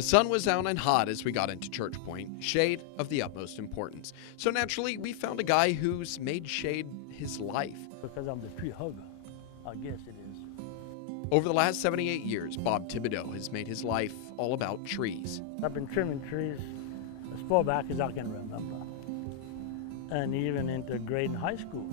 The sun was out and hot as we got into Church Point, shade of the utmost importance. So naturally, we found a guy who's made shade his life. Because I'm the tree hugger, I guess it is. Over the last 78 years, Bob Thibodeau has made his life all about trees. I've been trimming trees as far back as I can remember, and even into grade in high school.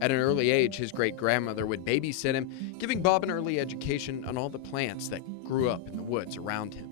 At an early age, his great-grandmother would babysit him, giving Bob an early education on all the plants that grew up in the woods around him.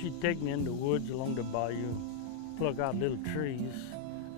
She'd take me in the woods along the bayou, pluck out little trees,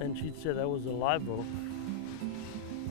and she'd say that was a live oak,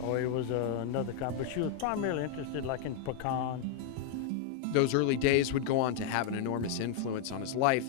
or it was another kind, but she was primarily interested like in pecan. Those early days would go on to have an enormous influence on his life,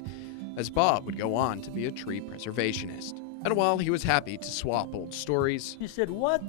as Bob would go on to be a tree preservationist. And while he was happy to swap old stories, He said, "What?"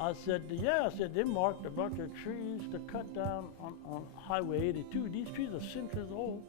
I said, "Yeah." I said, "They marked a bunch of trees to cut down on Highway 82. These trees are centuries old,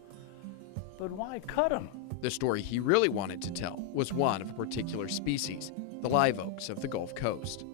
but why cut them?" the story he really wanted to tell was one of a particular species, the live oaks of the Gulf Coast.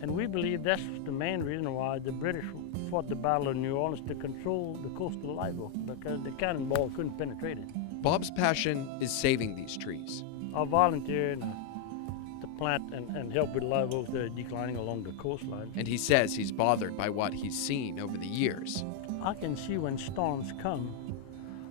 And we believe that's the main reason why the British fought the Battle of New Orleans to control the coastal live oak, because the cannonball couldn't penetrate it. Bob's passion is saving these trees. I volunteered to plant and help with live oaks that are declining along the coastline. And he says he's bothered by what he's seen over the years. I can see when storms come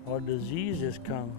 or diseases come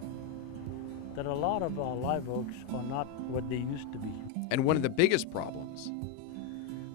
that a lot of our live oaks are not what they used to be. And one of the biggest problems,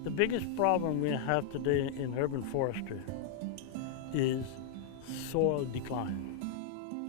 The biggest problem we have today in urban forestry is soil decline.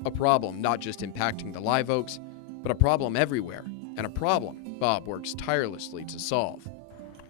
a problem not just impacting the live oaks, but a problem everywhere, and a problem Bob works tirelessly to solve.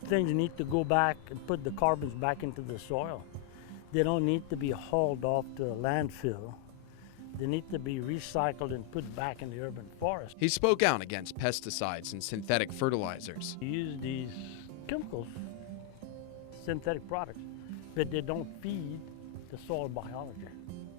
Things need to go back and put the carbons back into the soil. They don't need to be hauled off to a landfill. They need to be recycled and put back in the urban forest. He spoke out against pesticides and synthetic fertilizers. We use these chemicals, synthetic products, but they don't feed the soil biology.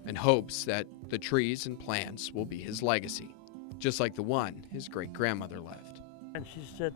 And hopes that the trees and plants will be his legacy, just like the one his great-grandmother left. And she said,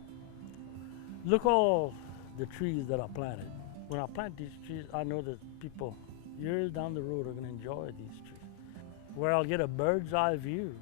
"Look all the trees that I planted. When I plant these trees, I know that people years down the road are going to enjoy these trees, where I'll get a bird's eye view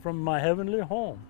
from my heavenly home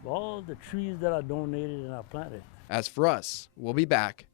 of all the trees that I donated and I planted." As for us, we'll be back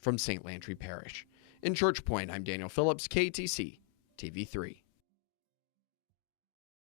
from St. Landry Parish. In Church Point, I'm Daniel Phillips, KATC TV3.